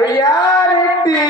అయ్యా రెడ్డి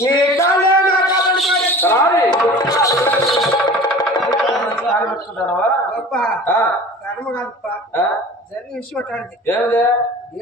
నీ కాలే నా కాలని గొప్ప కర్మ కాదప్ప జరిగిన విషయం అట్లాంటిది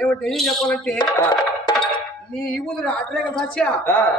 ఏమిటి ఏం చెప్పాలంటే నీ ఇవుడు అట్లేక సాక్షిగా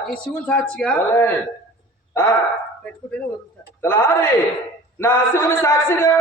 నీ శివుని సాక్షిగా పెట్టుకుంటేనే వదులుతా నా శివుని సాక్షిగా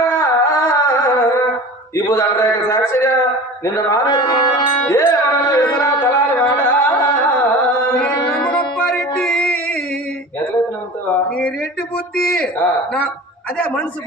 ఇప్పుడు అంటారు సాక్షిగా నిన్న నీ రెడ్డి బుద్ధి నా అదే మనసు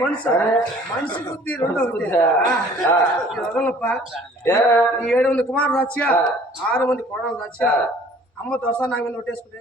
బుద్ధి రెండో వదలప్ప 7 కుమారులు వచ్చా 6 మంది కోడలు వచ్చా అమ్మ దోస నా మీద కొట్టేసుకుంటే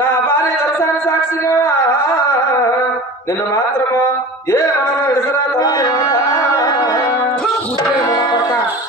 నా భార్య దర్శన సాక్షిగా నిన్న మాత్రము ఏ